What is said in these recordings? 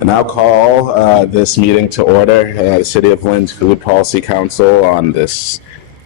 I now call this meeting to order. The City of Lynn's Food Policy Council on this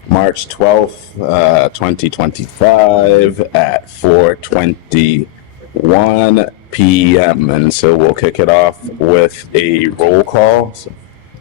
March 12th, 2025 at 4:21 p.m. And so we'll kick it off with a roll call. So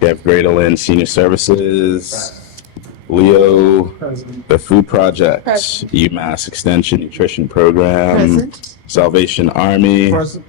we have Greater Lynn Senior Services, Leo, Present. the Food Project, Present. UMass Extension Nutrition Program, Present. Salvation Army, Present.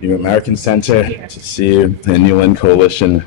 New American Center, great to see you, and New Lynn Coalition,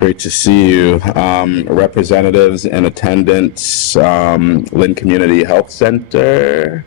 great to see you. Representatives in attendance, Lynn Community Health Center,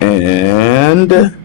and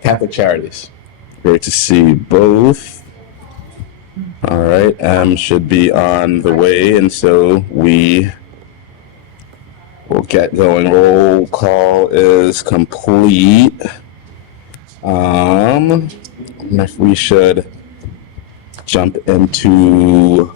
Catholic Charities. Great to see both. All right, should be on the way, and so we will get going. Roll call is complete. If we should jump into,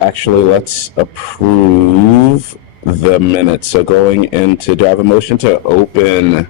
actually, let's approve the minutes. So going into, do I have a motion to open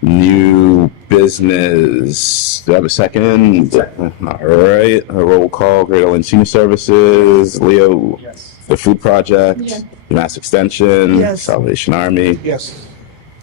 new business? Do I have a second? All right, a roll call. Greater Lynn Senior Services, Leo, Yes. the Food Project, Yes. Mass Extension, Yes. Salvation Army, Yes.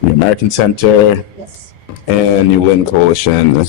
New American Center, Yes. and New Lynn Coalition.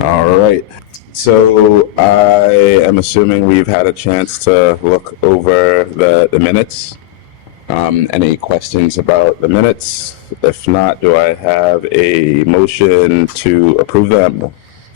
All right. So I am assuming we've had a chance to look over the minutes. Any questions about the minutes? If not, do I have a motion to approve them?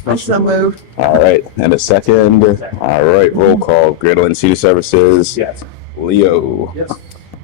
I so move. All right. And a second? All right. Roll call. Greater Lynn Senior Services. Yes. Leo. Yes.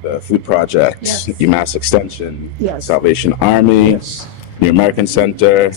The Food Project. Yes. UMass Extension. Yes. Salvation Army. Yes. New American Center,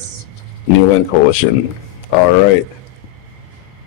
New Lynn Coalition. All right.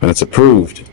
And it's approved.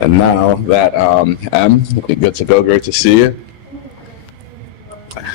And now that, M, good to go, great to see you.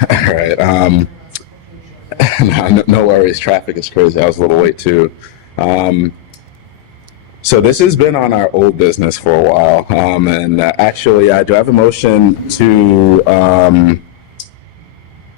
All right. No worries, traffic is crazy. I was a little late too. So this has been on our old business for a while. And actually, I do have a motion to,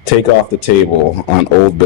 take off the table on old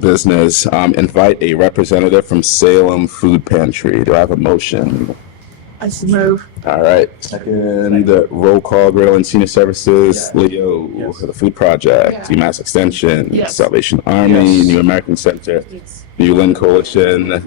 business, invite a representative from Salem Food Pantry. Do I have a motion? I so move. All right. Second, roll call, Greater Lynn Senior Services, Yes. Leo, Yes. the Food Project, Yeah. UMass Extension, Yes. Salvation Army, Yes. New American Center, Yes. New Lynn Coalition,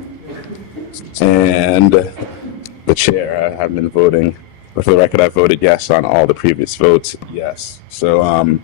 and the chair. I have been voting. But for the record, I voted yes on all the previous votes. Yes. So,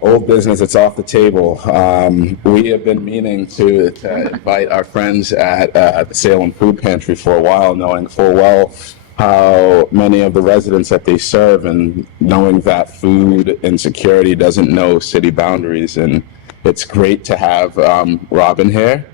old business, it's off the table. We have been meaning to invite our friends at the Salem Food Pantry for a while, knowing full well how many of the residents that they serve and knowing that food insecurity doesn't know city boundaries. And it's great to have Robin here.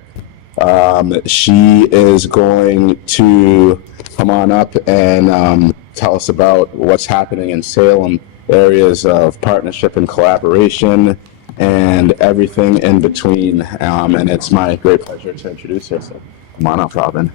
She is going to come on up and tell us about what's happening in Salem, areas of partnership and collaboration, and everything in between. And it's my great pleasure to introduce her. So come on up, Robin.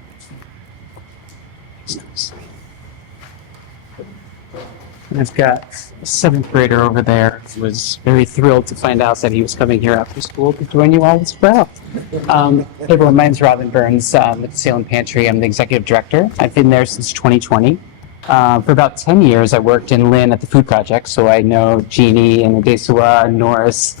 I've got a seventh grader over there who was very thrilled to find out that he was coming here after school to join you all as well. Hey everyone, my name's Robin Burns at the Salem Pantry. I'm the executive director. I've been there since 2020. For about 10 years, I worked in Lynn at the Food Project, so I know Jeannie and Adesua and Norris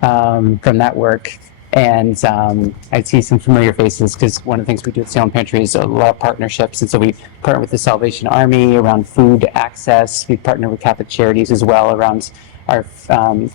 from that work. And I see some familiar faces because one of the things we do at Salem Pantry is a lot of partnerships. And so we partner with the Salvation Army around food access. We partner with Catholic Charities as well around our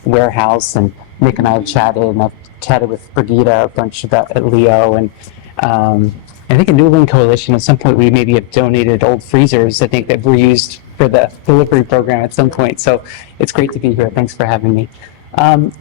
warehouse. And Nick and I have chatted, and I've chatted with Brigida a bunch about at Leo. And I think a New Lynn Coalition, at some point, we maybe have donated old freezers, I think, that were used for the delivery program at some point. So it's great to be here. Thanks for having me.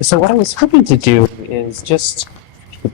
So what I was hoping to do is just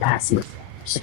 pass it.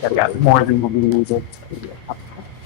I've got more than what we needed.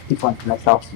Keep one for myself.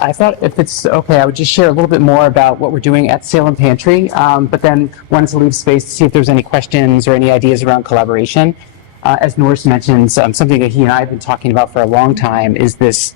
I thought if it's okay, I would just share a little bit more about what we're doing at Salem Pantry, but then wanted to leave space to see if there's any questions or any ideas around collaboration. As Norris mentioned, something that he and I have been talking about for a long time is this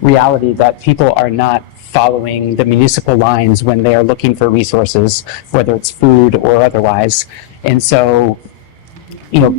reality that people are not following the municipal lines when they are looking for resources, whether it's food or otherwise. And so,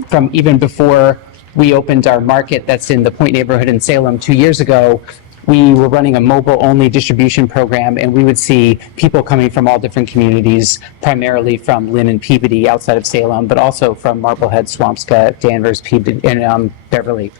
from even before we opened our market that's in the Point neighborhood in Salem 2 years ago, we were running a mobile-only distribution program, and we would see people coming from all different communities, primarily from Lynn and Peabody outside of Salem, but also from Marblehead, Swampscott, Danvers, Peabody, and Beverly.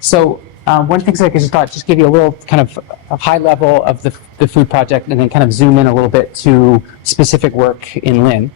So one of the things I just thought, just give you a little kind of a high level of the food project, and then kind of zoom in a little bit to specific work in Lynn.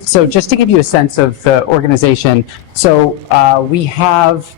So just to give you a sense of the organization, so we have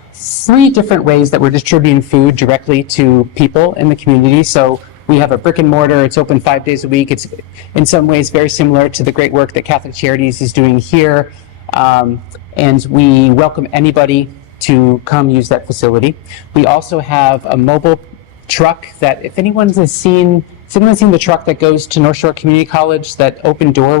3 different ways that we're distributing food directly to people in the community. So we have a brick and mortar. It's open 5 days a week. It's in some ways very similar to the great work that Catholic Charities is doing here. And we welcome anybody to come use that facility. We also have a mobile truck that, if anyone's seen the truck that goes to North Shore Community College that open door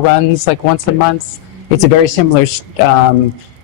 runs like once a month? It's a very similar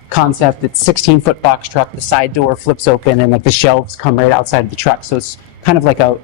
concept. It's 16-foot box truck. The side door flips open and like the shelves come right outside of the truck. So it's kind of like a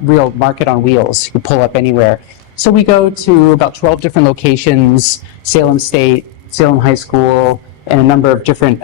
real market on wheels. You can pull up anywhere. So we go to about 12 different locations, Salem State, Salem High School, and a number of different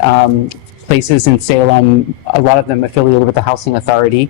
places in Salem, a lot of them affiliated with the Housing Authority.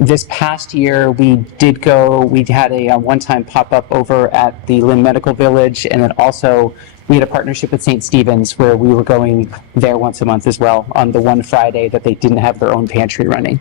This past year, we had a one-time pop-up over at the Lynn Medical Village, and then also we had a partnership with St. Stephen's where we were going there once a month as well on the one Friday that they didn't have their own pantry running.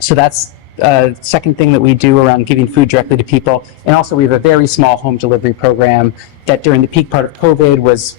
So that's the second thing that we do around giving food directly to people. And also we have a very small home delivery program that during the peak part of COVID was,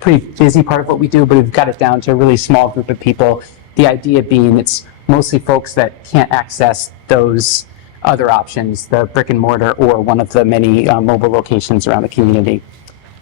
pretty busy part of what we do, but we've got it down to a really small group of people. The idea being it's mostly folks that can't access those other options, the brick and mortar or one of the many mobile locations around the community.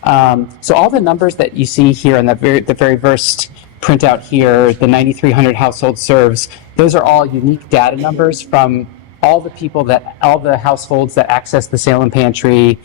So all the numbers that you see here in the very first printout here, the 9,300 household serves, those are all unique data numbers from all the households that access the Salem Pantry.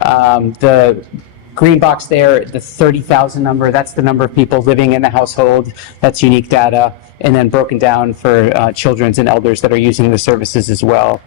The green box there, the 30,000 number, that's the number of people living in the household. That's unique data, and then broken down for children and elders that are using the services as well.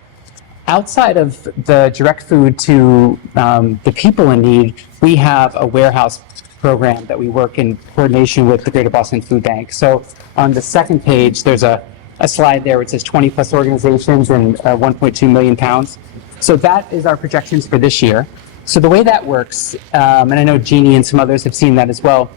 Outside of the direct food to the people in need, we have a warehouse program that we work in coordination with the Greater Boston Food Bank. So on the second page, there's a slide there where it says 20 plus organizations and 1.2 million pounds. So that is our projections for this year. So the way that works, and I know Jeannie and some others have seen that as well.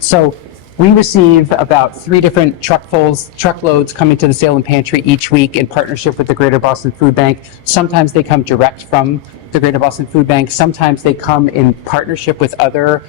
So we receive about 3 different truckloads coming to the Salem Pantry each week in partnership with the Greater Boston Food Bank. Sometimes they come direct from the Greater Boston Food Bank. Sometimes they come in partnership with other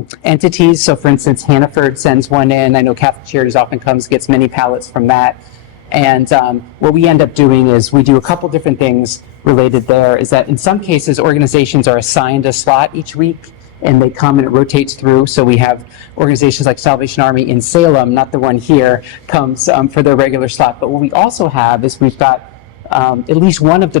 entities. So for instance, Hannaford sends one in. I know Catholic Charities often gets many pallets from that. And what we end up doing is we do a couple different things related there, is that in some cases organizations are assigned a slot each week and they come and it rotates through. So we have organizations like Salvation Army in Salem, not the one here, comes for their regular slot. But what we also have is we've got at least one of the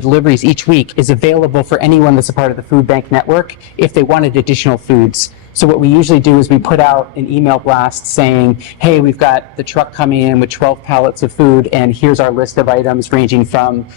deliveries each week is available for anyone that's a part of the food bank network if they wanted additional foods. So what we usually do is we put out an email blast saying, hey, we've got the truck coming in with 12 pallets of food, and here's our list of items ranging from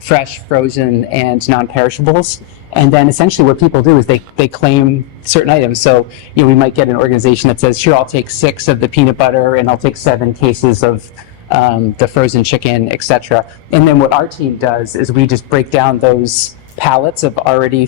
fresh, frozen, and non-perishables. And then essentially what people do is they claim certain items. So we might get an organization that says, sure, I'll take 6 of the peanut butter and I'll take 7 cases of the frozen chicken, etc. And then what our team does is we just break down those pallets of already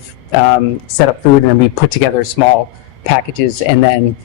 set up food, and then we put together small packages, and then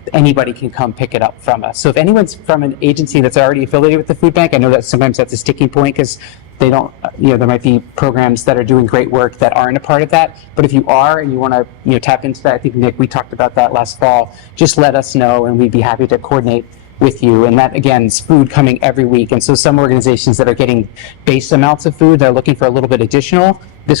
anybody can come pick it up from us. So if anyone's from an agency that's already affiliated with the food bank, I know that sometimes that's a sticking point because they don't, there might be programs that are doing great work that aren't a part of that. But if you are and you want to tap into that, I think Nick, we talked about that last fall, just let us know and we'd be happy to coordinate with you. And that again is food coming every week. And so some organizations that are getting base amounts of food, they're looking for a little bit additional, this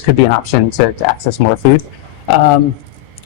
could be an option to access more food.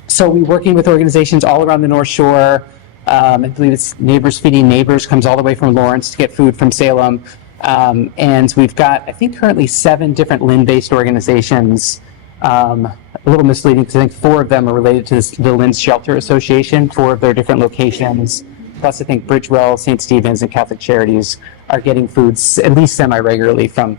So we're working with organizations all around the North Shore. I believe it's Neighbors Feeding Neighbors comes all the way from Lawrence to get food from Salem. And we've got, I think, currently 7 different Lynn-based organizations. A little misleading because I think 4 of them are related to the Lynn's Shelter Association, 4 of their different locations. plus I think Bridgewell, St. Stephen's, and Catholic Charities are getting foods at least semi-regularly from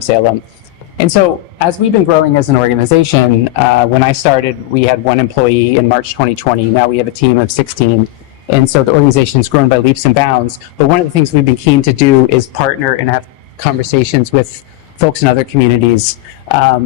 Salem. And so as we've been growing as an organization, when I started, we had 1 employee in March 2020. Now we have a team of 16. And so the organization's grown by leaps and bounds. But one of the things we've been keen to do is partner and have conversations with folks in other communities.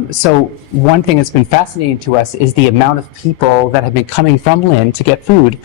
So one thing that's been fascinating to us is the amount of people that have been coming from Lynn to get food,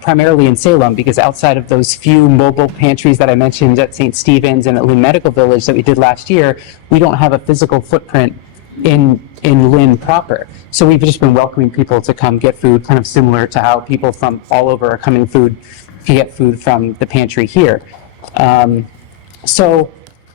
primarily in Salem, because outside of those few mobile pantries that I mentioned at St. Stephen's and at Lynn Medical Village that we did last year, we don't have a physical footprint in Lynn proper. So we've just been welcoming people to come get food, kind of similar to how people from all over are coming to get food from the pantry here. So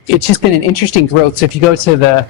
it's just been an interesting growth. So if you go to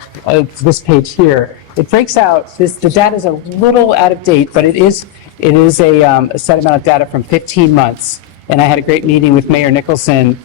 this page here, it breaks out, the data is a little out of date, but it is a set amount of data from 15 months. And I had a great meeting with Mayor Nicholson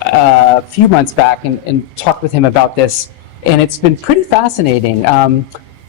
a few months back and talked with him about this. And it's been pretty fascinating.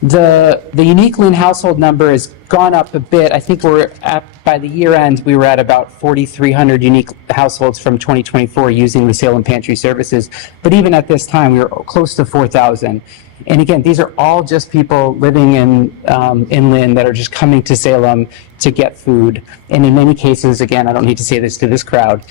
The unique Lynn household number has gone up a bit. I think by the year end, we were at about 4,300 unique households from 2024 using the Salem Pantry services. But even at this time, we were close to 4,000. And again, these are all just people living in Lynn that are just coming to Salem to get food. And in many cases, again, I don't need to say this to this crowd,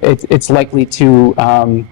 it's likely to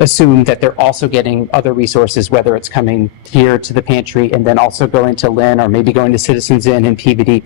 assume that they're also getting other resources, whether it's coming here to the pantry and then also going to Lynn or maybe going to Citizens Inn and Peabody.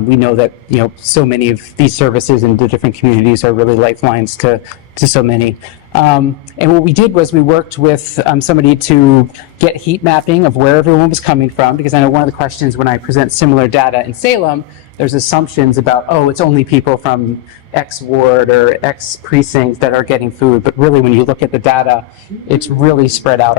We know that so many of these services in the different communities are really lifelines to so many. And what we did was we worked with somebody to get heat mapping of where everyone was coming from, because I know one of the questions when I present similar data in Salem, there's assumptions about, oh, it's only people from X ward or X precinct that are getting food. But really, when you look at the data, it's really spread out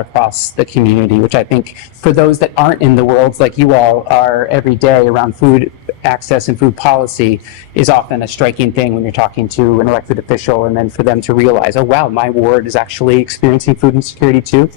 across the community, which I think for those that aren't in the worlds like you all are every day around food access and food policy is often a striking thing when you're talking to an elected official, and then for them to realize, oh, wow, my ward is actually experiencing food insecurity too.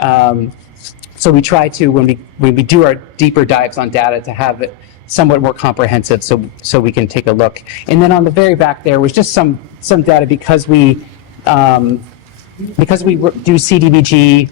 So we try to, when we do our deeper dives on data, to have it somewhat more comprehensive so we can take a look. And then on the very back there was just some data because we do CDBG,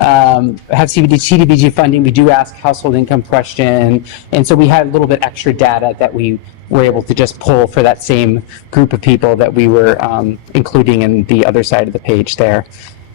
have CDBG funding, we do ask household income question, and so we had a little bit extra data that we were able to just pull for that same group of people that we were including in the other side of the page there.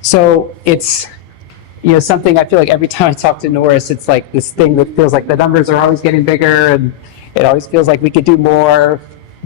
So it's something I feel like every time I talk to Norris, it's like this thing that feels like the numbers are always getting bigger and it always feels like we could do more,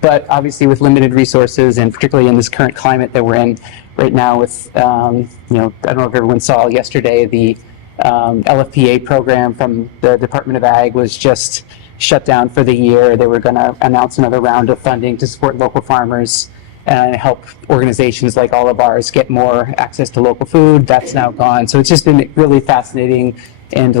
but obviously with limited resources, and particularly in this current climate that we're in right now with, I don't know if everyone saw yesterday, the LFPA program from the Department of Ag was just shut down for the year. They were going to announce another round of funding to support local farmers and help organizations like all of ours get more access to local food. That's now gone. So it's just been really fascinating and a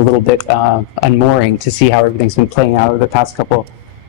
little bit unmooring to see how everything's been playing out over the past couple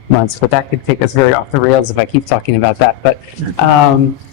months. But that could take us very off the rails if I keep talking about that. But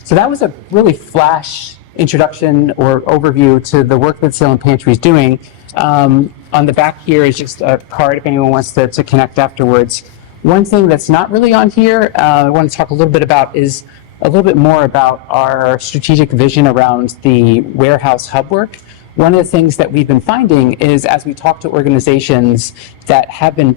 so that was a really flash introduction or overview to the work that Salem Pantry is doing. On the back here is just a card if anyone wants to connect afterwards. One thing that's not really on here, I want to talk a little bit about is a little bit more about our strategic vision around the warehouse hub work. One of the things that we've been finding is as we talk to organizations that have been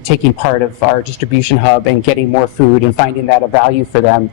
taking part of our distribution hub and getting more food and finding that a value for them,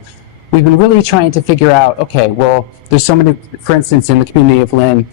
we've been really trying to figure out, okay, well, there's so many, for instance, in the community of Lynn,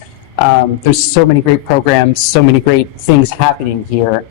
there's so many great programs, so many great things happening here.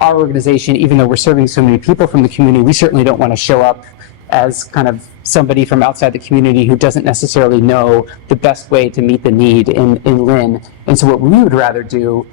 Our organization, even though we're serving so many people from the community, we certainly don't want to show up as kind of somebody from outside the community who doesn't necessarily know the best way to meet the need in Lynn. And so what we would rather do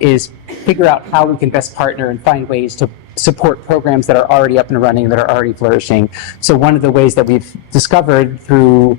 is figure out how we can best partner and find ways to support programs that are already up and running, that are already flourishing. So one of the ways that we've discovered through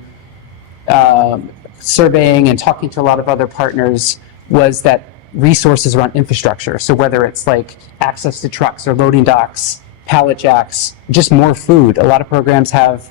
surveying and talking to a lot of other partners was that resources around infrastructure. So whether it's like access to trucks or loading docks, pallet jacks, just more food. A lot of programs have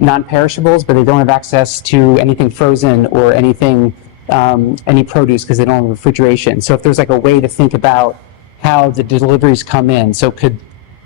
non-perishables, but they don't have access to anything frozen or anything, any produce because they don't have refrigeration. So if there's like a way to think about how the deliveries come in, so could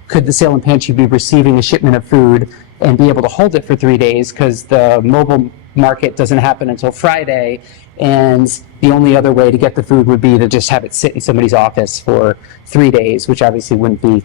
could the Salem Pantry be receiving a shipment of food and be able to hold it for 3 days, because the mobile market doesn't happen until Friday, and the only other way to get the food would be to just have it sit in somebody's office for 3 days, which obviously wouldn't be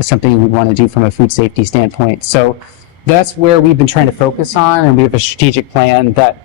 something we'd want to do from a food safety standpoint. So that's where we've been trying to focus on, and we have a strategic plan that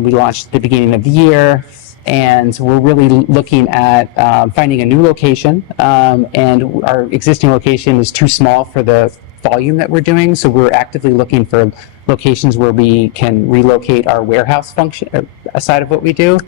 we launched at the beginning of the year, and we're really looking at finding a new location, and our existing location is too small for the volume that we're doing, so we're actively looking for locations where we can relocate our warehouse function aside of what we do,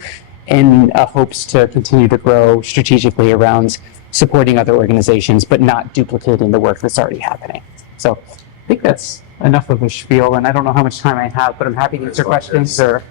in hopes to continue to grow strategically around supporting other organizations, but not duplicating the work that's already happening. So I think that's enough of a spiel, and I don't know how much time I have, but I'm happy to answer questions, or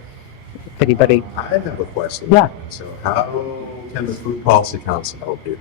if anybody. I have a question. Yeah. So how can the Food Policy Council help you?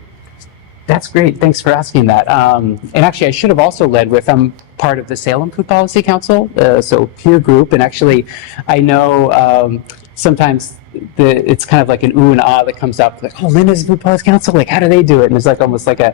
That's great. Thanks for asking that. And actually, I should have also led with, I'm part of the Salem Food Policy Council, so peer group. And actually, I know sometimes it's kind of like an ooh and ah that comes up, like, oh, Lynn is Food Policy Council. Like, how do they do it? And it's like almost like a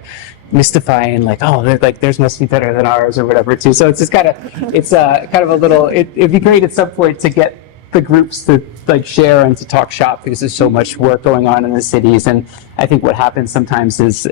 mystifying, like, oh, they're like theirs must be better than ours or whatever too. So it's just kind of a little. It'd be great at some point to get the groups to like share and to talk shop, because there's so much work going on in the cities. And I think what happens sometimes is,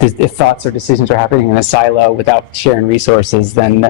if thoughts or decisions are happening in a silo without sharing resources, then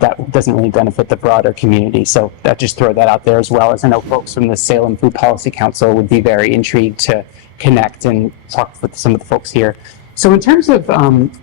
that doesn't really benefit the broader community. So I just throw that out there, as well as I know folks from the Salem Food Policy Council would be very intrigued to connect and talk with some of the folks here. So in terms of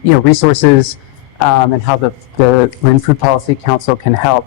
resources and how the Lynn Food Policy Council can help,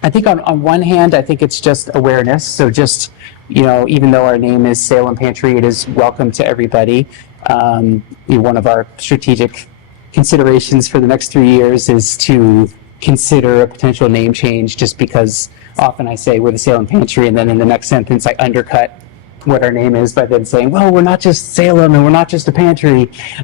I think on one hand, I think it's just awareness. So just, even though our name is Salem Pantry, it is welcome to everybody. One of our strategic considerations for the next 3 years is to consider a potential name change, just because often I say we're the Salem Pantry, and then in the next sentence I undercut what our name is by then saying, well, we're not just Salem and we're not just a pantry,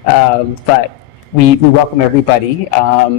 but we welcome everybody.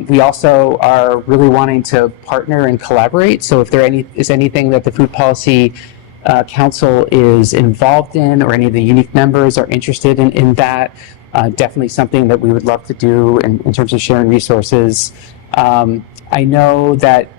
We also are really wanting to partner and collaborate. So if there is anything that the Food Policy Council is involved in, or any of the unique members are interested in that, definitely something that we would love to do in terms of sharing resources. I know that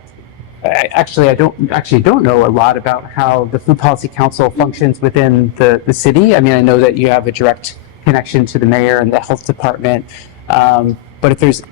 I don't know a lot about how the Food Policy Council functions within the city. I mean, I know that you have a direct connection to the mayor and the health department. But if there's,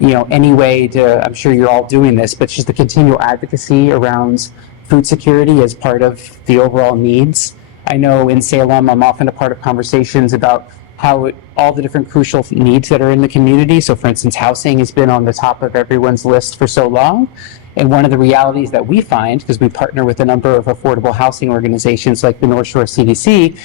any way to, I'm sure you're all doing this, but just the continual advocacy around food security as part of the overall needs. I know in Salem, I'm often a part of conversations about how all the different crucial needs that are in the community. So for instance, housing has been on the top of everyone's list for so long. And one of the realities that we find, because we partner with a number of affordable housing organizations like the North Shore CDC,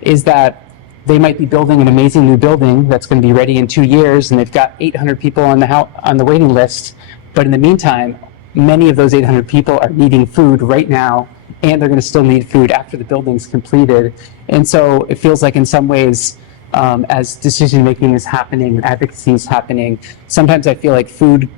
is that they might be building an amazing new building that's going to be ready in 2 years, and they've got 800 people on the waiting list. But in the meantime, many of those 800 people are needing food right now, and they're going to still need food after the building's completed. And so it feels like in some ways, as decision making is happening, advocacy is happening, sometimes I feel like food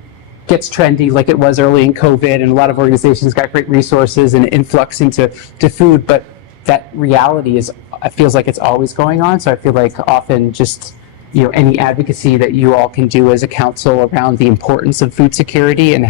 gets trendy like it was early in COVID, and a lot of organizations got great resources and influx into food, but that reality feels like it's always going on. So I feel like often just, any advocacy that you all can do as a council around the importance of food security and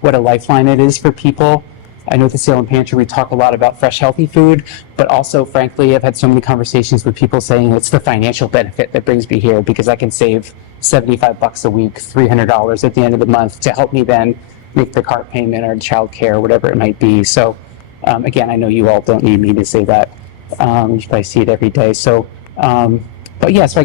what a lifeline it is for people. I know at the Salem Pantry, we talk a lot about fresh, healthy food, but also, frankly, I've had so many conversations with people saying it's the financial benefit that brings me here, because I can save $75 a week, $300 at the end of the month to help me then make the car payment or childcare or whatever it might be. So again, I know you all don't need me to say that. You probably see it every day. So, but yeah, so I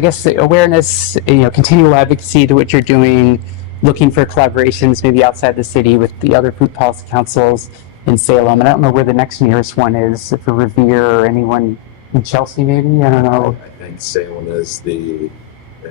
guess awareness, continual advocacy to what you're doing, looking for collaborations maybe outside the city with the other food policy councils in Salem. And I don't know where the next nearest one is, for Revere or anyone in Chelsea, maybe. I don't know. I think Salem is the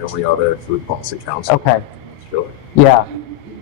only other food policy council. Okay. Sure. Yeah.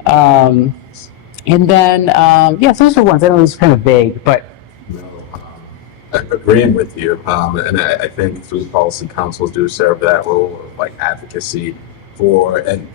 And then, those are ones. I know it's kind of vague, but. No, agreeing with you. And I think food policy councils do serve that role of like advocacy and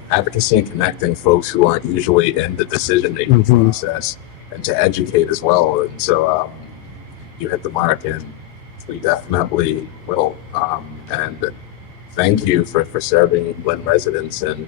connecting folks who aren't usually in the decision-making process, and to educate as well. And so you hit the mark, and we definitely will. And thank you for serving Lynn residents. And,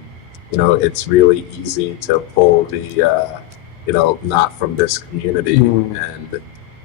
you know, it's really easy to pull the, you know, not from this community and,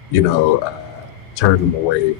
you know, turn them away.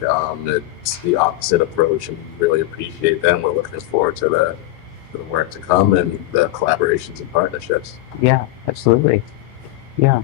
It's the opposite approach, and we really appreciate that. And we're looking forward to the work to come and the collaborations and partnerships. Yeah, absolutely. Yeah.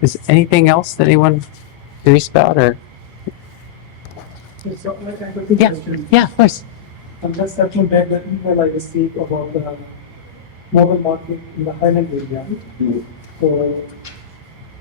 Is anything else that anyone curious about or? So I have a quick Yeah, question. yeah, of course. I'm just touching back the email I received about the mobile market in the Highland area. So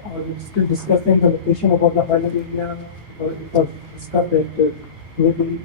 are we still discussing the location about the Highland area, or it was discussed that maybe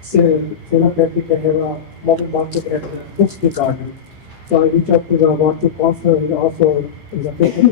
Salem that we can have a mobile market at the Brooksby Garden? So I reached out to the Ward 2 council and also in the paper.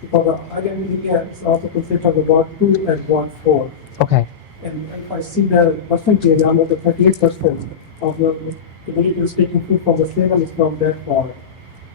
Because the Highland area is also considered of the Ward 2 and Ward 4. Okay. And if I see the percentage, almost 38% of the community is taking food from the Salem is from that part,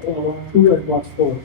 or 2 and Watch 4.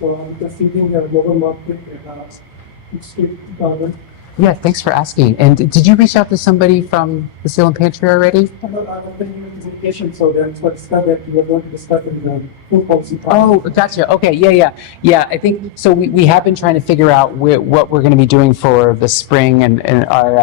So I'm considering a global market and street government. Yeah, thanks for asking. And did you reach out to somebody from the Salem Pantry already? I'm not in communication, so that's what discussed that we were going to discuss in the food policy. Oh, gotcha. Okay, yeah. I think so. We have been trying to figure out what we're going to be doing for the spring and our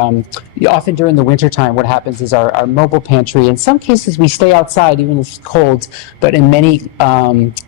often during the winter time. What happens is our mobile pantry. In some cases, we stay outside even if it's cold, but in many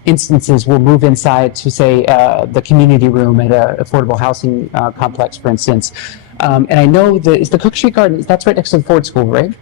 instances, we'll move inside to say the community room at an affordable housing complex, for instance. And I know is the Cook Street Garden. That's right next to the Ford School, right?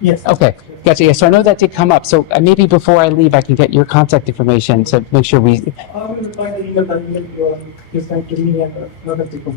Yes. Okay, gotcha. Yeah, so I know that did come up. So maybe before I leave, I can get your contact information to make sure we. I will reply the email you sent to me and other people.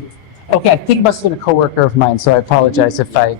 Okay, I think it must have been a coworker of mine, so I apologize if I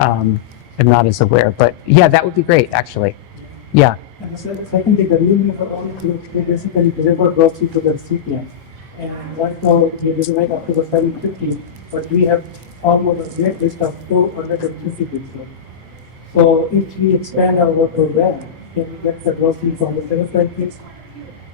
am not as aware. But yeah, that would be great, actually. Yeah. And the second thing, the new for only they basically deliver grocery to the recipient. And right now, we deliver up to the 750, but we have almost a great list of 450 people. So if we expand our work program, can we get the grocery from the 750?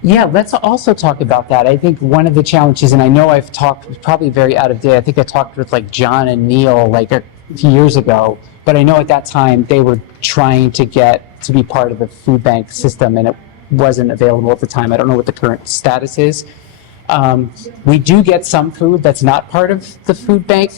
Yeah, let's also talk about that. I think one of the challenges, and I know I've talked, probably very out of date, I think I talked with like John and Neil like a few years ago, but I know at that time they were trying to get to be part of the food bank system and it wasn't available at the time. I don't know what the current status is. We do get some food that's not part of the food bank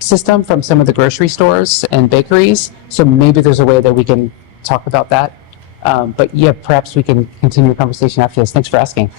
system from some of the grocery stores and bakeries, so maybe there's a way that we can talk about that. But yeah, perhaps we can continue the conversation after this. Thanks for asking.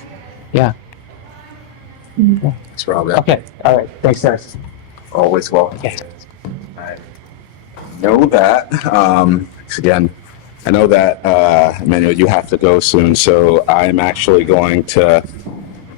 Yeah. Thanks, Rob. Okay. All right. Thanks, Sarah. Always welcome. Yeah. I know that, again, I know that, Emmanuel, you have to go soon, so I'm actually going to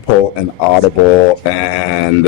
pull an audible and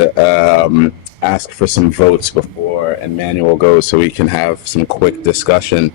ask for some votes before Emmanuel goes so we can have some quick discussion.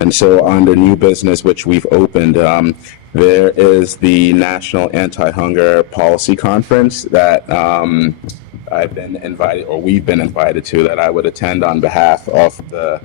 And so under new business, which we've opened, there is the National Anti-Hunger Policy Conference that I've been invited, or we've been invited to, that I would attend on behalf of the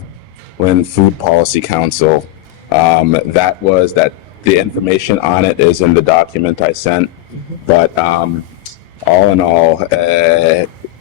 Lynn Food Policy Council. That the information on it is in the document I sent, but all in all,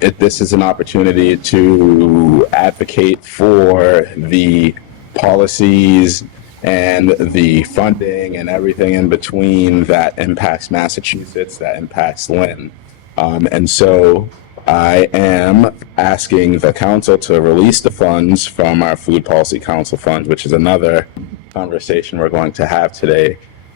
this is an opportunity to advocate for the policies and the funding and everything in between that impacts Massachusetts, that impacts Lynn. And so I am asking the council to release the funds from our Food Policy Council fund, which is another conversation we're going to have today,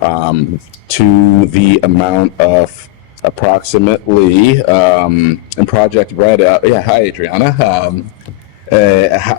to the amount of approximately, in Project Red, hi Adriana,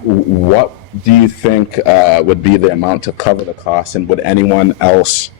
what do you think would be the amount to cover the cost, and would anyone else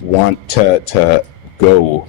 want to go?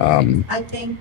I think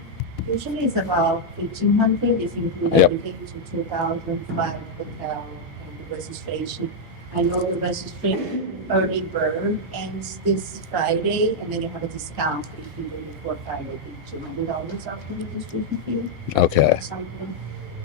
usually it's about 1,500 if you include Yep. everything to 2,005 hotel and the registration. I know the registration early bird ends this Friday, and then you have a discount if you go before Friday, $200 off the registration fee Okay. or something.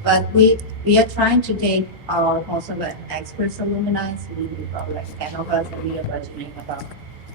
But we are trying to take our also the experts alumni, so we do probably like 10 of us, and we are budgeting about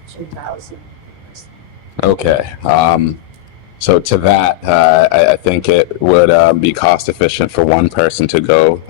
2,000. Okay. So to that, I think it would be cost efficient for one person to go.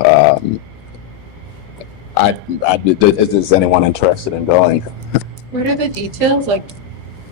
Is anyone interested in going? What are the details? Like,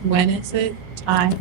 when is it? Time?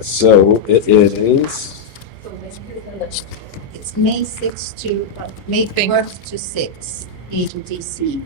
So it is. It's May 6th to, May 4th to 6th in DC.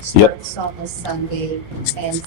Starts on a Sunday, and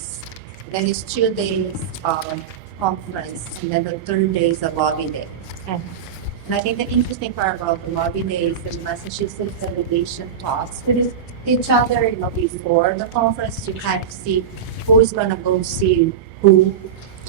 then it's 2 days of conference, and then the third day is a lobby day. And I think the interesting part about the lobby day is the Massachusetts delegation talks with each other, before the conference to kind of see who is gonna go see who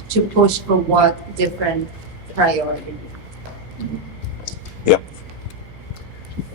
to push for what different priority. Yep.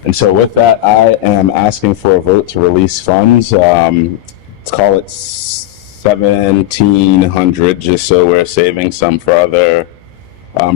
And so with that, I am asking for a vote to release funds. Let's call it 1,700, just so we're saving some for other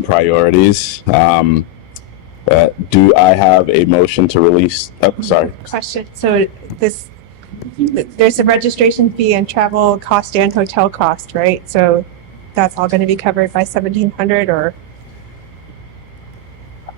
priorities. Do I have a motion to release? Oh, sorry. Question. So there's a registration fee and travel cost and hotel cost, right? So that's all going to be covered by 1,700, or?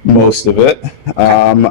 Most of it. I'm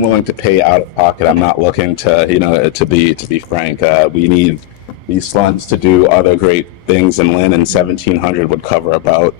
willing to pay out of pocket. I'm not looking to, to be frank. We need these funds to do other great things in Lynn, and 1,700 would cover about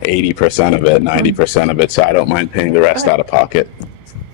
80% of it, 90% of it. So I don't mind paying the rest out of pocket.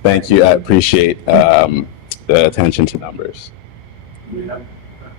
Thank you. I appreciate the attention to numbers. Yeah,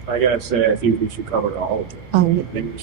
I gotta say, I think we should cover all of it. I think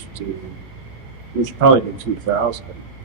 we should probably do 2,000.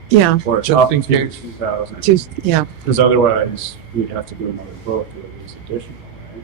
Yeah. Or Just up in to case. 2,000. Yeah. Because otherwise, we'd have to do another vote to release additional, right?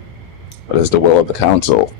What is the will of the council?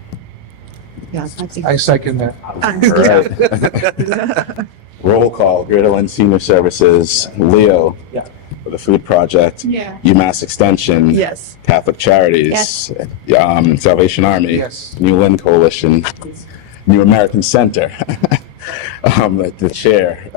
Yeah. I think. I second that. All right. Roll call. Greater Lynn Senior Services. Leo. Yeah. For the food project. Yeah. UMass Extension. Yes. Catholic Charities. Salvation Army. Yes. New Lynn Coalition. New American Center. The chair.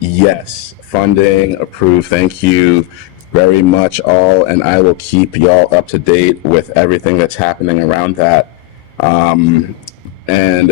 Yes. Funding approved. Thank you very much all, and I will keep y'all up to date with everything that's happening around that. And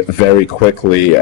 very quickly,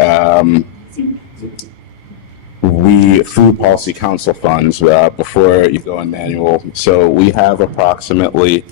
Food Policy Council funds, before you go in manual. So we have approximately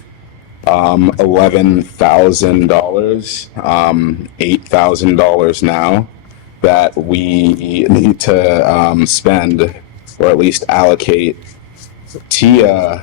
$11,000, $8,000 now that we need to spend, or at least allocate. Tia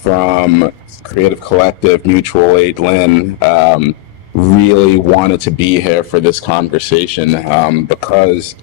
from Creative Collective Mutual Aid Lynn really wanted to be here for this conversation because,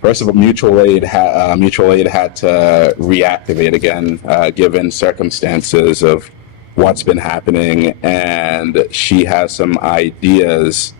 first of all, Mutual Aid had to reactivate again given circumstances of what's been happening, and she has some ideas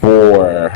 for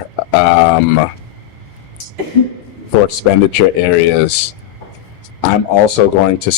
expenditure areas. I'm also going to,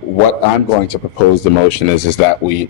what I'm going to propose the motion is that we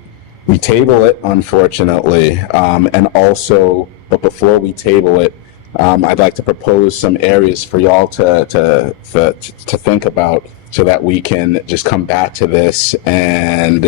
table it, unfortunately, and also, but before we table it, I'd like to propose some areas for y'all to think about so that we can just come back to this and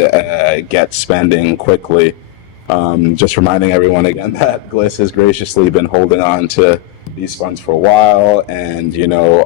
get spending quickly. Just reminding everyone again that Gliss has graciously been holding on to these funds for a while, and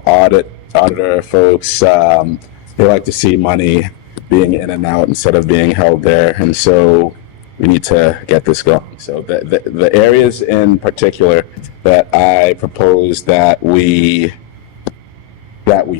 auditor folks, they like to see money being in and out instead of being held there, and so we need to get this going. So the areas in particular that I propose that we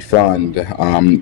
fund,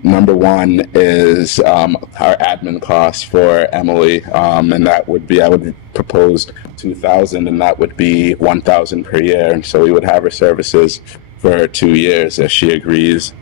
number one is our admin costs for Emily, and that would be, I would propose 2,000, and that would be 1,000 per year, and so we would have her services for 2 years if she agrees.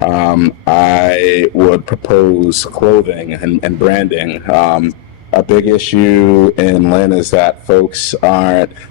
I would propose clothing and branding. A big issue in Lynn is that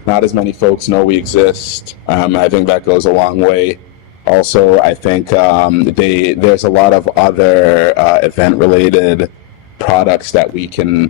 not as many folks know we exist. I think that goes a long way. Also, I think there's a lot of other event-related products that we can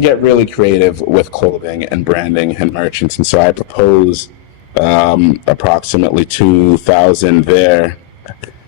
get really creative with clothing and branding and merchants, and so I propose approximately 2,000 there.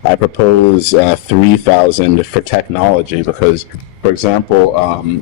I propose 3,000 for technology because, for example,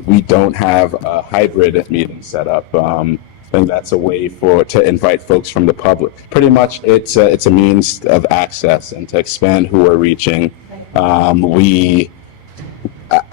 we don't have a hybrid meeting set up. I think that's a way to invite folks from the public. Pretty much, it's a means of access and to expand who we're reaching.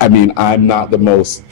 I mean, I'm not the most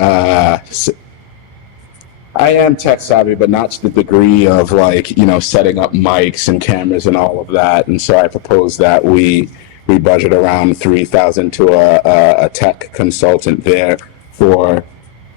I am tech savvy, but not to the degree of like, setting up mics and cameras and all of that. And so I propose that we budget around 3,000 to a tech consultant there for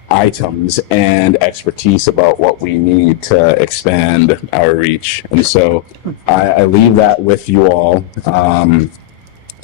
items and expertise about what we need to expand our reach. And so I leave that with you all to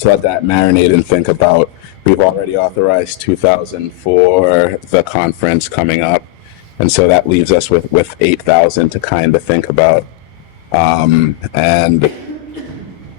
let that marinate and think about. We've already authorized 2,000 for the conference coming up. And so that leaves us with 8,000 to kind of think about. And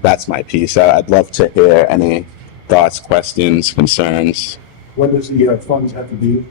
that's my piece. I'd love to hear any thoughts, questions, concerns. What does the funds have to be?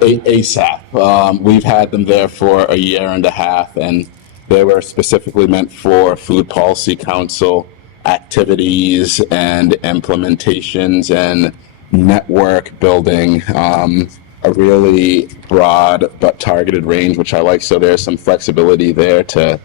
ASAP. We've had them there for a year and a half, and they were specifically meant for Food Policy Council activities and implementations and network building, a really broad but targeted range, which I like. So there's some flexibility there to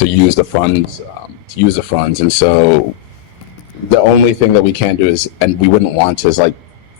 use the funds, and so the only thing that we can't do is, and we wouldn't want to, is like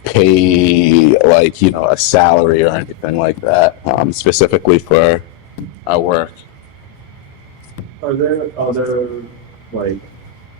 pay like a salary or anything like that, specifically for our work. Are there other like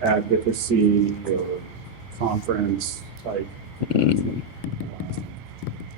advocacy or conference type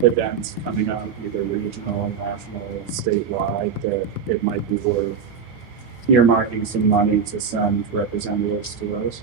events coming up, either regional, national, statewide, that it might be worth earmarking some money to send representatives to those?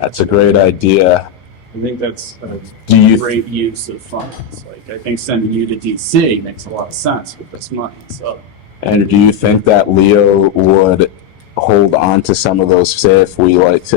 That's a great idea. I think that's a Do you great use of funds. Like, I think sending you to DC makes a lot of sense with this money. So, And do you think that Leo would hold on to some of those, say, if we like to?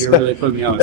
you really put me on.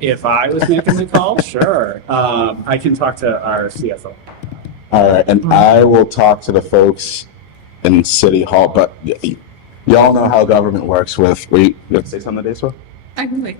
If I was making the call, sure. I can talk to our CFO. All right, and I will talk to the folks in City Hall, but y'all know how government works with, you want to say something, Deswa? I can wait.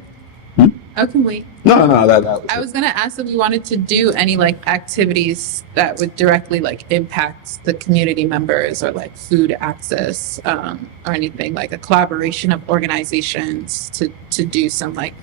Hmm? I can wait. No, that I was gonna ask if we wanted to do any like activities that would directly like impact the community members, or like food access, or anything, like a collaboration of organizations to do some like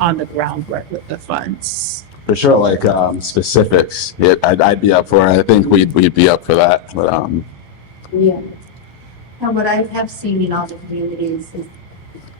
on the ground work with the funds. for sure, like specifics. I'd be up for it. I think we'd be up for that, but Yeah. And what I have seen in other communities is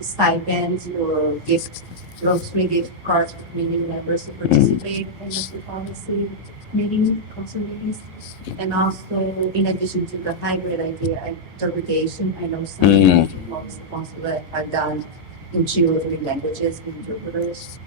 stipends or grocery gift cards for community members who participate in the policy council meetings. And also, in addition to the hybrid idea, interpretation, I know some most consulate have done in 2 or 3 languages with interpreters.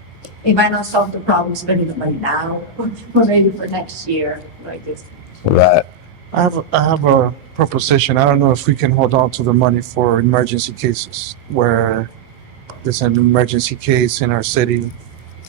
It might not solve the problems, but right now, or maybe for next year, like this. that. I have a proposition. I don't know if we can hold on to the money for emergency cases where there's an emergency case in our city,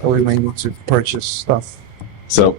or we may need to purchase stuff. So,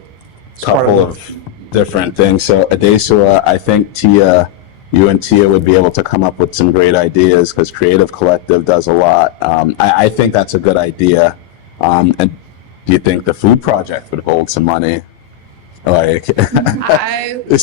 part couple of of different things. So, Adesua, I think you and Tia would be able to come up with some great ideas, because Creative Collective does a lot. I think that's a good idea. And do you think the Food Project would hold some money? Like, I would,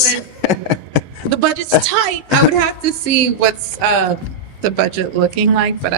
the budget's tight. I would have to see what's the budget looking like, but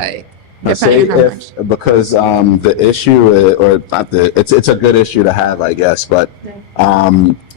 say if, because the issue or not it's a good issue to have, I guess, but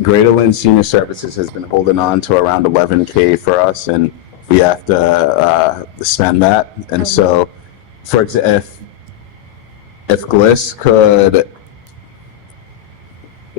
Greater Lynn Senior Services has been holding on to around $11K for us, and we have to spend that. And so, for example, if Gliss could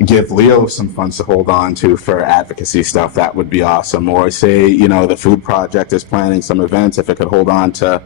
give Leo some funds to hold on to for advocacy stuff, that would be awesome. Or say, the Food Project is planning some events, if it could hold on to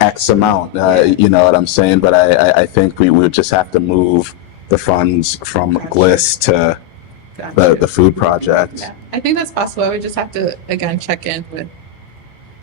X amount, you know what I'm saying? But I think we would just have to move the funds from Gliss to the Food Project. Yeah, I think that's possible. I would just have to, again, check in with.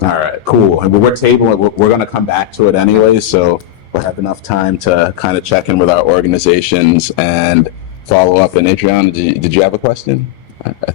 All right, cool. And we're tabling, we're going to come back to it anyway, so we'll have enough time to kind of check in with our organizations and follow up. And Adriana, did you have a question?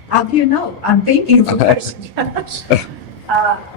How do you know? I'm thinking of a Okay. question.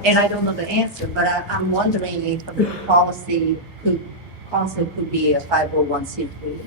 And I don't know the answer, but I'm wondering if the policy could be a 501c3.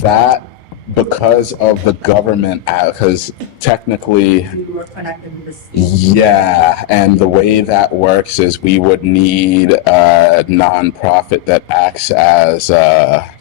That because of the government, because technically, We were connected with the state. yeah, and the way that works is we would need a nonprofit that acts as a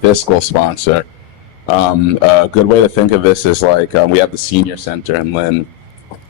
fiscal sponsor. A good way to think of this is like we have the senior center in Lynn,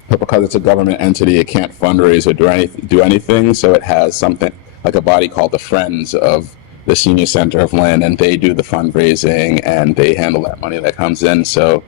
but because it's a government entity, it can't fundraise or do anything. So it has something like a body called the Friends of the Senior Center of Lynn, and they do the fundraising and they handle that money that comes in. So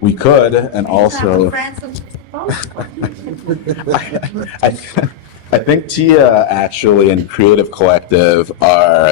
we could, and also, I think Tia actually and Creative Collective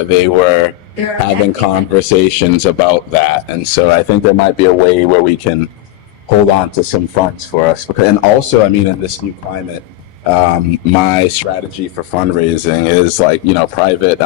they were They're having active. conversations about that, and so I think there might be a way where we can hold on to some funds for us. And also, I mean, in this new climate, my strategy for fundraising is like, private.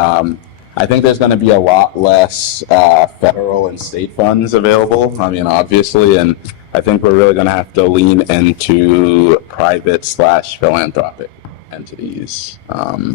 I think there's going to be a lot less federal and state funds available. I mean, obviously, and I think we're really going to have to lean into private/philanthropic entities.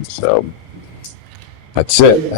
So that's it.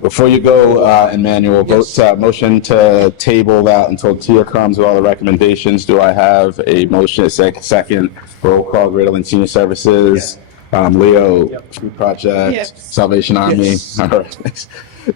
Before you go, Emmanuel, vote motion to table that until Tia comes with all the recommendations. Do I have a motion? Second, roll call. Greater Lynn Senior Services. Leo, Food Project, Yes. Salvation Army. Yes. All right.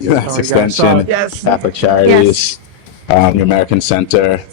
Mass Extension. Yes. Catholic Charities. New American Center,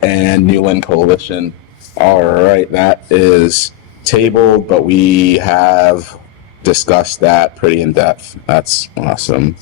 and New Lynn Coalition. All right, that is tabled, but we have discussed that pretty in depth. That's awesome.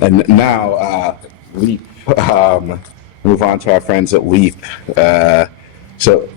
And now, LEAP. Move on to our friends at LEAP. So,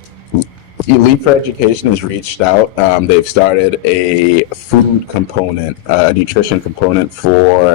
LEAP for Education has reached out. They've started a food component, a nutrition component for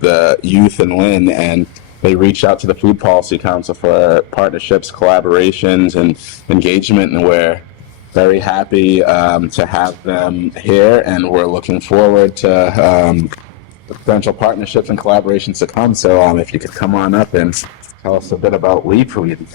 the youth in Lynn, and they reached out to the Food Policy Council for partnerships, collaborations, and engagement, and we're very happy to have them here, and we're looking forward to potential partnerships and collaborations to come. So if you could come on up and tell us a bit about LEAP, we'd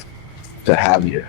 to have you.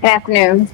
Good afternoon.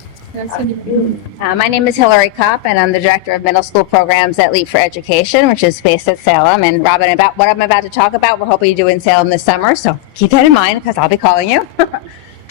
My name is Hillary Kopp, and I'm the Director of Middle School Programs at Leap for Education, which is based at Salem. And Robin, about what I'm about to talk about, we're hoping to do in Salem this summer, so keep that in mind because I'll be calling you.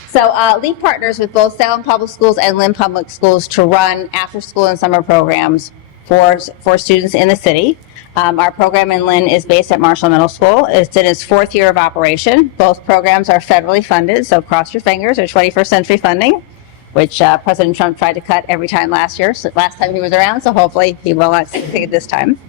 So Leap partners with both Salem Public Schools and Lynn Public Schools to run after-school and summer programs for students in the city. Our program in Lynn is based at Marshall Middle School. It's in its 4th year of operation. Both programs are federally funded, so cross your fingers, they're 21st century funding, which President Trump tried to cut every time last time he was around, so hopefully he will not take it this time.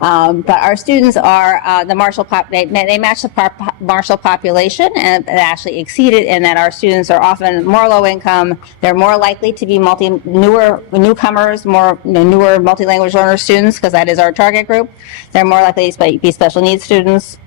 But our students are the Marshall they match the Marshall population, and it actually exceeded in that our students are often more low income. They're more likely to be newcomers, more newer multi-language learner students, because that is our target group. They're more likely to be special needs students.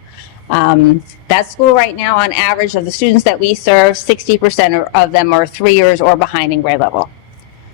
That school right now, on average, of the students that we serve, 60% of them are 3 years or behind in grade level.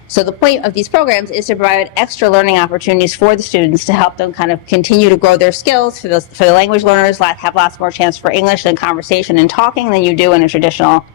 So the point of these programs is to provide extra learning opportunities for the students to help them kind of continue to grow their skills. For the language learners, have lots more chance for English and conversation and talking than you do in a traditional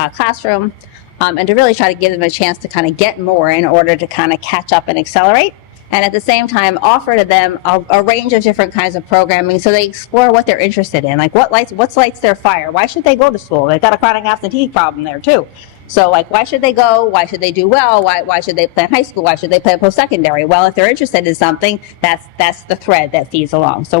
classroom, and to really try to give them a chance to kind of get more in order to kind of catch up and accelerate. And at the same time, offer to them a range of different kinds of programming so they explore what they're interested in, like what lights their fire. Why should they go to school? They've got a chronic absentee problem there too. So why should they go? Why should they do well? Why should they plan high school? Why should they plan post-secondary? Well, if they're interested in something, that's the thread that feeds along. So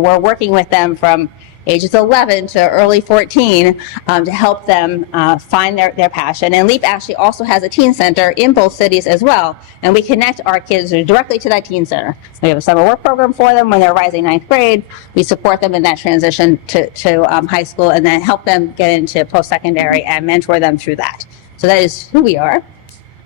we're working with them from ages 11 to early 14 to help them find their passion. And LEAP actually also has a teen center in both cities as well. And we connect our kids directly to that teen center. We have a summer work program for them when they're rising 9th grade. We support them in that transition to high school, and then help them get into post-secondary and mentor them through that. So that is who we are.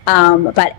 But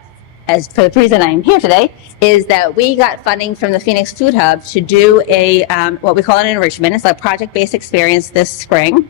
as for the reason I'm here today is that we got funding from the Phoenix Food Hub to do a what we call an enrichment. It's a project-based experience this spring,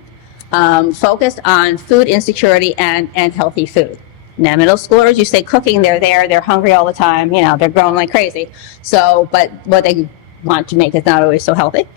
focused on food insecurity and healthy food. Now, middle schoolers, you say cooking, they're hungry all the time. They're growing like crazy. So, but what they want to make. It's not always so healthy.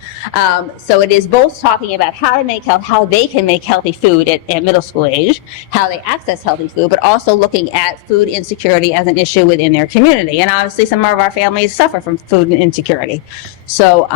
So it is both talking about how to make how they can make healthy food at middle school age, how they access healthy food, but also looking at food insecurity as an issue within their community. And obviously some of our families suffer from food insecurity. So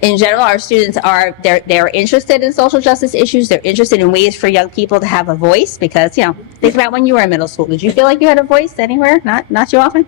in general, our students are, they're interested in social justice issues. They're interested in ways for young people to have a voice because, you know, think about when you were in middle school. Did you feel like you had a voice anywhere? Not too often.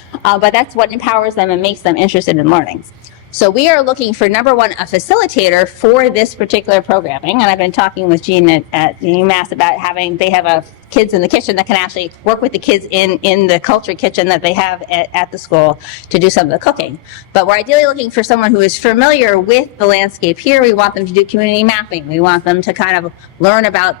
But that's what empowers them and makes them interested in learning. So we are looking for, number one, a facilitator for this particular programming. And I've been talking with Jean at UMass about they have kids in the kitchen that can actually work with the kids in the culture kitchen that they have at the school to do some of the cooking. But we're ideally looking for someone who is familiar with the landscape here. We want them to do community mapping. We want them to kind of learn about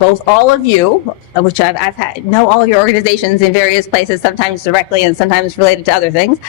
both all of you, which I've know all of your organizations in various places, sometimes directly and sometimes related to other things.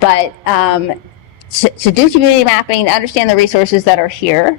To do community mapping, to understand the resources that are here,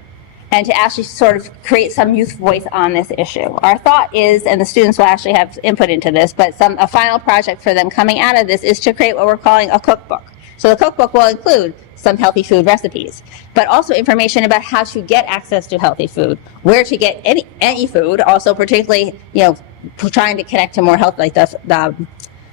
and to actually sort of create some youth voice on this issue. Our thought is, and the students will actually have input into this, but a final project for them coming out of this is to create what we're calling a cookbook. So the cookbook will include some healthy food recipes, but also information about how to get access to healthy food, where to get any food, also particularly, you know, trying to connect to more health, like the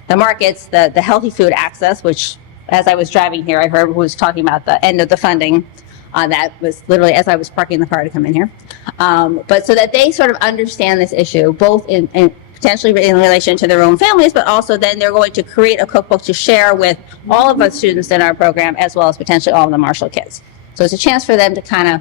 markets, the healthy food access, which as I was driving here, I heard who was talking about the end of the funding. That was literally as I was parking the car to come in here. But so that they sort of understand this issue, both in potentially in relation to their own families, but also then they're going to create a cookbook to share with all of us students in our program, as well as potentially all of the Marshall kids. So it's a chance for them to kind of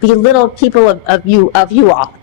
be little people of you all.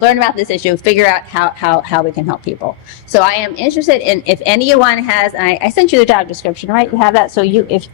Learn about this issue, figure out how we can help people. So I am interested in if anyone has, and I sent you the job description, right? You have that. So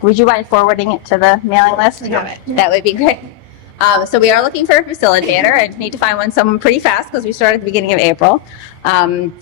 would you mind forwarding it to the mailing list? I got it. That would be great. So we are looking for a facilitator and need to find someone pretty fast because we started at the beginning of April. And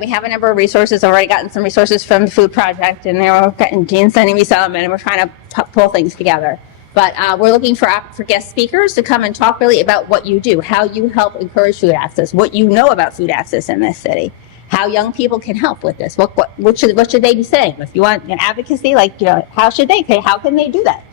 we have a number of resources. I've already gotten some resources from the Food Project, and Jean's sending me some, and we're trying to pull things together. But we're looking for guest speakers to come and talk really about what you do, how you help encourage food access, what you know about food access in this city, how young people can help with this. What should they be saying? If you want an advocacy, like, you know, how can they do that?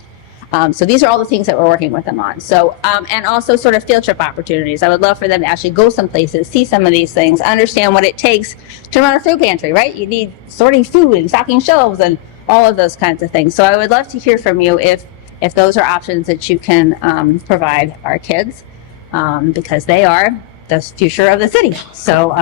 So these are all the things that we're working with them on. So, and also sort of field trip opportunities. I would love for them to actually go some places, see some of these things, understand what it takes to run a food pantry, right? You need sorting food and stocking shelves and all of those kinds of things. So I would love to hear from you if those are options that you can provide our kids, because they are the future of the city. So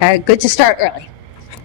good to start early.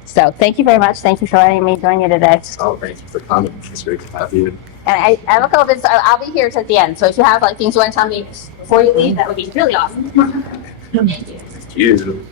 So thank you very much. Thank you for letting me join you today. Oh, thank you for coming. It's great to have you. And I have a couple of bits. I'll be here at the end. So if you have like things you want to tell me before you leave, that would be really awesome. Thank you. Thank you.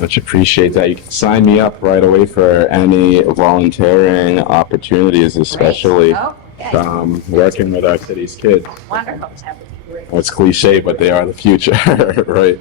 Much appreciate that. You can sign me up right away for any volunteering opportunities, especially Okay. working with our city's kids. Wonderful. That would be great. Well, it's cliche, but they are the future, right?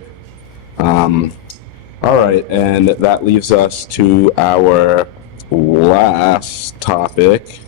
All right, and that leaves us to our last topic,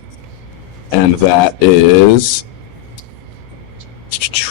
and that is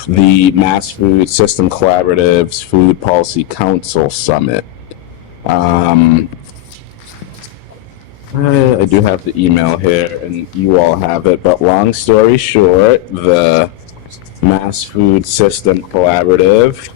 the Mass Food System Collaborative's Food Policy Council Summit. I do have the email here, and you all have it, but long story short, the Mass Food System Collaborative,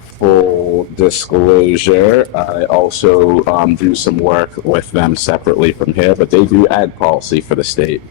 full disclosure, I also do some work with them separately from here, but they do ag policy for the state.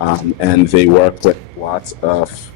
And they work with lots of,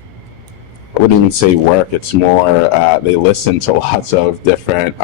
I wouldn't even say work, it's more, they listen to lots of different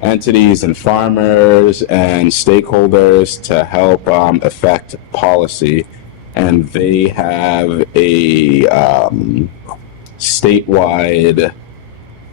entities and farmers and stakeholders to help affect policy. And they have a statewide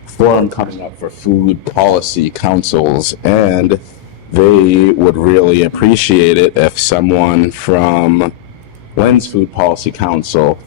forum coming up for food policy councils, and they would really appreciate it if someone from Lynn's Food Policy Council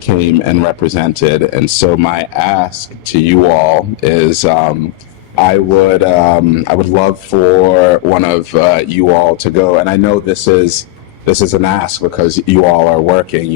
came and represented. And so my ask to you all is I would love for one of you all to go. And I know this is an ask because you all are working.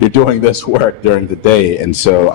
You're doing this work during the day, and so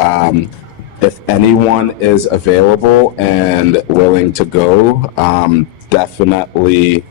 if anyone is available and willing to go, definitely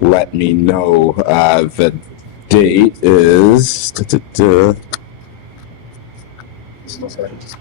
let me know. The date is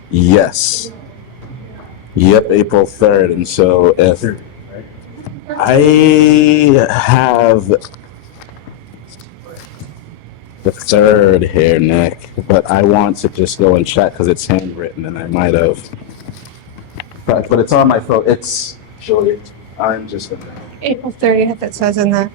yes. Yep, April 3rd. And so if I have the 3rd here, Nick, but I want to just go and check because it's handwritten and I might have. But it's on my phone. It's Julie. I'm just gonna. April 30th, it says in the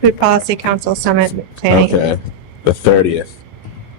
Food Policy Council Summit planning. Okay, the 30th.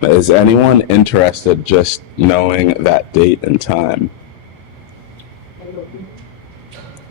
Is anyone interested just knowing that date and time?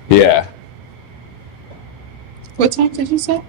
Yeah. What time did you say?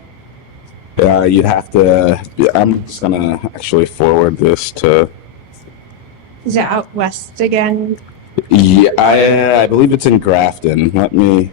You'd have to. I'm just gonna actually forward this to. Is it out west again? Yeah, I believe it's in Grafton. Let me.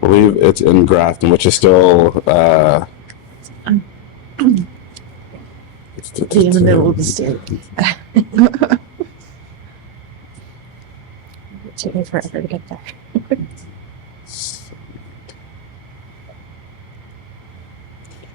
Believe it's in Grafton, which is still. In the middle of the state. It took me forever to get there.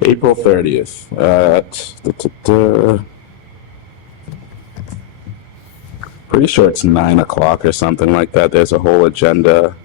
April 30th. Pretty sure it's 9 o'clock or something like that. There's a whole agenda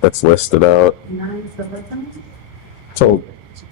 that's listed out. 9 to 11? Till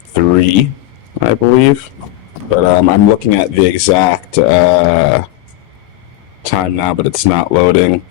3, I believe. But I'm looking at the exact time now, but it's not loading.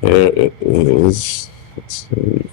Here it is. Let's see.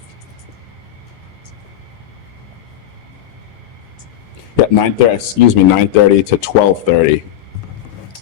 Yeah, 9:30 to 12:30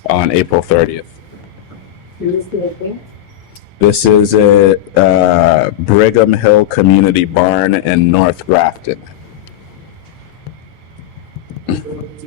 on April 30th. This is at Brigham Hill Community Barn in North Grafton. What's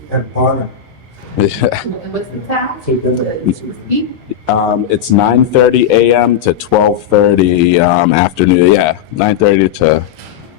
the time? It's 9:30 a.m. to 12:30 afternoon. Yeah, 9:30 to.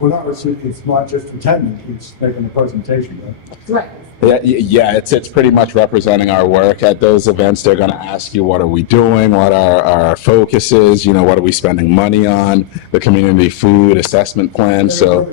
Well, no, it's not just attending, it's making a presentation, right? Right. Yeah, it's pretty much representing our work at those events. They're going to ask you, what are we doing? What are our focuses? What are we spending money on? The community food assessment plan. So,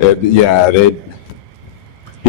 you'd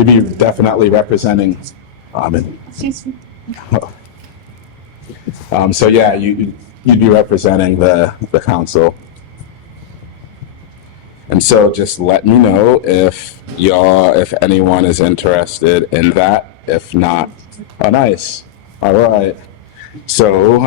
be definitely representing. So yeah, you'd be representing the council. And so just let me know if anyone is interested in that. If not, oh, nice. All right. So,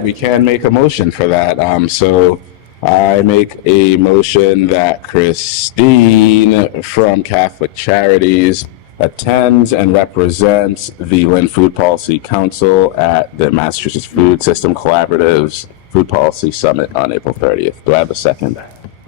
we can make a motion for that. So I make a motion that Christine from Catholic Charities attends and represents the Lynn Food Policy Council at the Massachusetts Food System Collaborative's Food Policy Summit on April 30th. Do I have a second?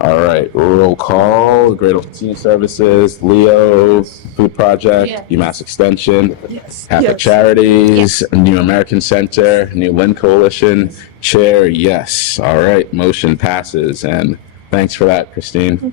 All right, roll call. Great Old Senior Services, Leo, Food Project, Yeah. UMass Extension, Yes. Catholic Yes. Charities, New American Center, New Lynn Coalition, Chair, yes. All right, motion passes, and thanks for that, Christine.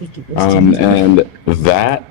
Thank you. And that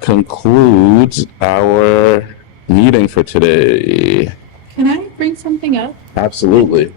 concludes our meeting for today. Can I bring something up? Absolutely.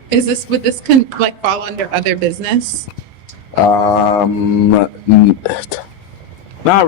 Would this fall under other business? Not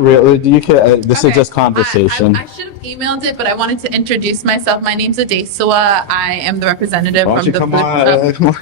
really. Do you care? This Okay. is just conversation. I should have emailed it, but I wanted to introduce myself. My name's Adesua. I am the representative Why don't from you the come food. on?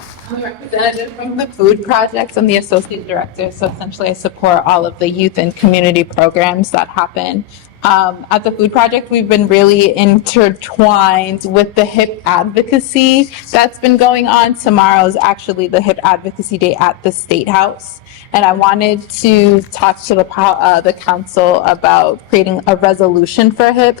I'm a representative from the Food Project. I'm the associate director, so essentially I support all of the youth and community programs that happen. At the Food Project, we've been really intertwined with the HIP advocacy that's been going on. Tomorrow is actually the HIP advocacy day at the State House. And I wanted to talk to the council about creating a resolution for HIP.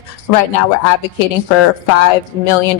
Right now, we're advocating for $5 million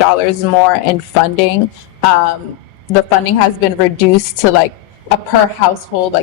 more in funding. The funding has been reduced to a per household,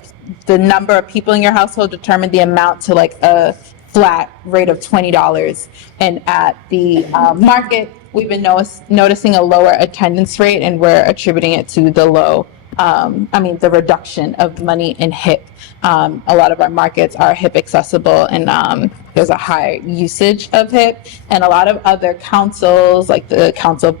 the number of people in your household determine the amount to a flat rate of $20. And at the market, we've been noticing a lower attendance rate, and we're attributing it to the low the reduction of money in HIP. A lot of our markets are HIP accessible, and there's a high usage of HIP. And a lot of other councils, like the Council of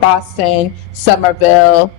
Boston, Somerville,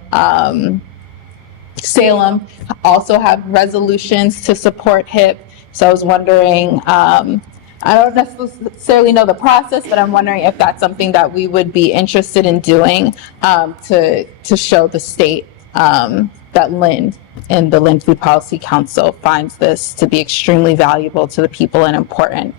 Salem, also have resolutions to support HIP. So I was wondering, I don't necessarily know the process, but I'm wondering if that's something that we would be interested in doing to show the state that Lynn and the Lynn Food Policy Council finds this to be extremely valuable to the people and important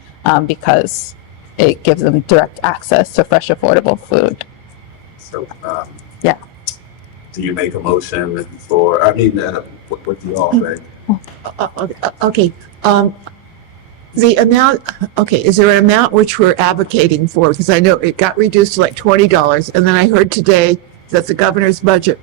because it gives them direct access to fresh, affordable food. So, Yeah. do you make a motion for, what do you all think? Okay, the amount, okay, is there an amount which we're advocating for? Because I know it got reduced to like $20, and then I heard today that the governor's budget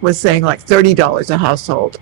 was saying like $30 a household.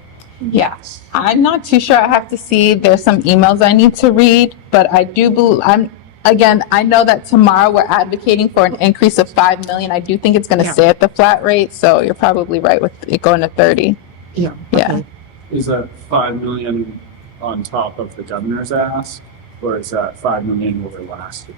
Yeah, I'm not too sure. I have to see. There's some emails I need to read, but I do believe I know that tomorrow we're advocating for an increase of $5 million. I do think it's going to stay at the flat rate, so you're probably right with it going to 30. Yeah. Yeah. Okay. Is that 5 million on top of the governor's ask, or is that 5 million over last year?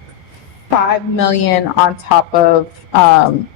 5 million on top of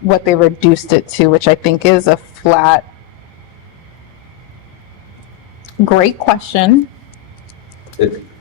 what they reduced it to, which I think is a flat. Great question.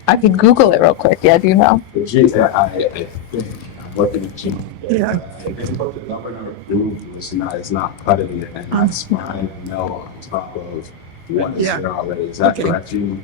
I could Google it real quick. Yeah, do you know? I think I'm looking at Jim. Yeah. I think what the governor approved is not cutting it, and that's 5 mil on top of what is there already. Is that Okay. correct, Jim?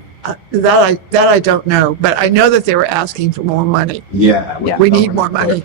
That I don't know, but I know that they were asking for more money. Yeah. We need more money.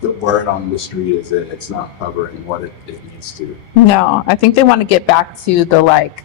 The word on the street is that it's not covering what it needs to. No, I think they want to get back to the like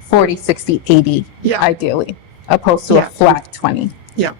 40, 60, 80, ideally, opposed to a flat 20. Yeah.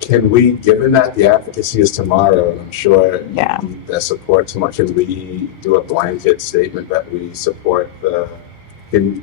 Can we, given that the advocacy is tomorrow, and I'm sure Yeah. you need the support tomorrow, can we do a blanket statement that we support can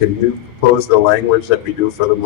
you propose the language that we do for the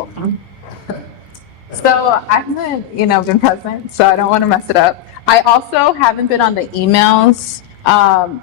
So I haven't, been present, so I don't want to mess it up. I also haven't been on the emails,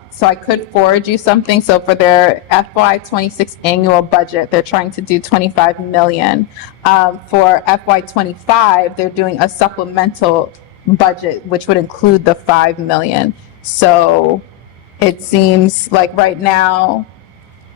so I could forward you something. So for their FY26 annual budget, they're trying to do 25 million. For FY25, they're doing a supplemental budget, which would include the 5 million. So it seems like right now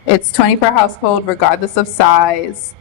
it's 20 per household, regardless of size.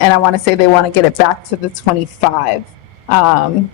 And I want to say they want to get it back to the 25,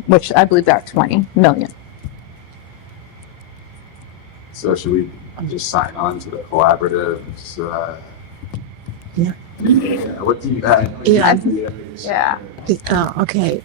which I believe that's 20 million. So should we just sign on to the collaboratives? Yeah. What do you? Yeah. Okay.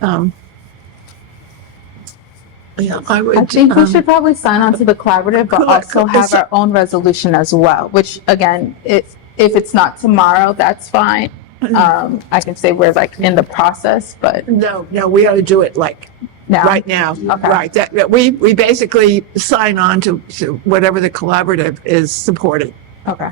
Yeah, I would. I think we should probably sign on to the collaborative, but also have our own resolution as well. Which again, if it's not tomorrow, that's fine. I can say we're like in the process, but No, we ought to do it like now. right now. Okay. Right. That we basically sign on to whatever the collaborative is supporting. Okay.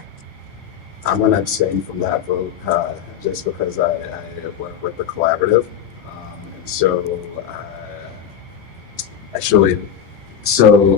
I'm going to abstain from that vote just because I work with the collaborative. And so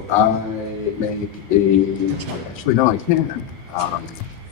I make actually, no, I can't.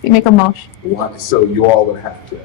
You make a motion. So you all would have to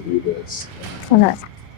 do this. Okay.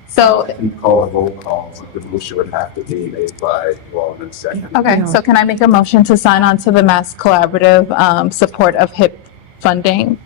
So I can call a roll call, but the motion would have to be made by you all in a second. okay. So can I make a motion to sign on to the Mass Collaborative support of HIP funding?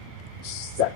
Second.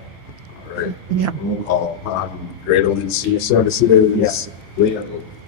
All right. Yeah. Roll call. Greater Lynn Senior Services. Yes. Leo.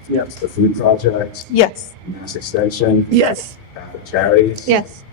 Yes. The Food Project. Yes. Mass Extension. Yes. Catholic Charities. Yes.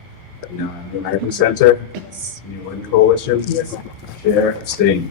New American Center. Yes. New Lynn Coalition. Yes. Chair, abstain.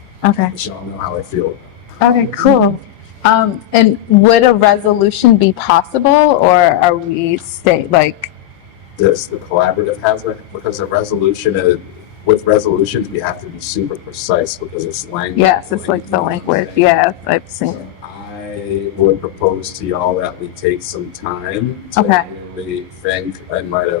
Okay. Which y'all know how I feel. Okay, cool. And would a resolution be possible, or are we Does the collaborative has it? Because a resolution with resolutions, we have to be super precise because it's language. yes, it's like the language. Yeah, I've seen. So I would propose to y'all that we take some time to Okay. really think and write a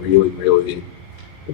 really, really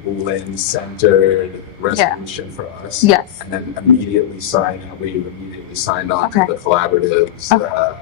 Lynn-centered resolution for us. Yes. And then immediately sign on to Okay. the collaborative's Okay.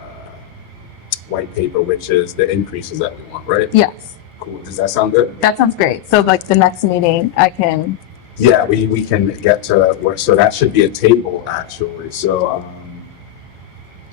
white paper, which is the increases that we want, right? Yes. Cool. Does that sound good? That sounds great. So like the next meeting, I can. Yeah, we can get to work. So that should be a table actually. So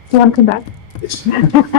Do you want to come back?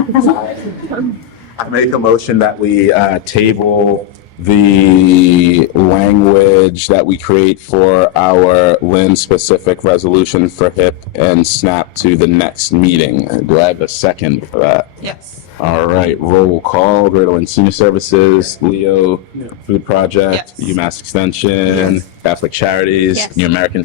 I I make a motion that we table the language that we create for our Lynn-specific resolution for HIP and SNAP to the next meeting. Do I have a second for that? Yes. All right, roll call. Greater Lynn Senior Services, Leo Food Project, Yes. UMass Extension, Catholic Charities, Yes. New American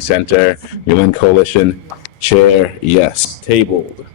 Center, New Lynn Coalition. Chair, yes. Tabled.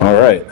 All right.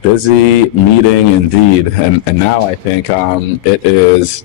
Busy meeting indeed, and now I think it is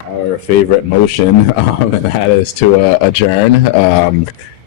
our favorite motion, and that is to adjourn.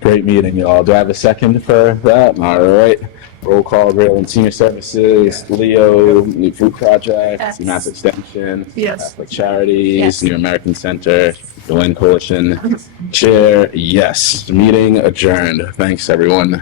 Great meeting, y'all. Do I have a second for that? All right. Roll call, Greater Lynn Senior Services, Leo, New Food Project, Yes. Mass Extension, Yes. Catholic Charities, Yes. New American Center, the Lynn Coalition. Chair, yes. Meeting adjourned. Thanks, everyone.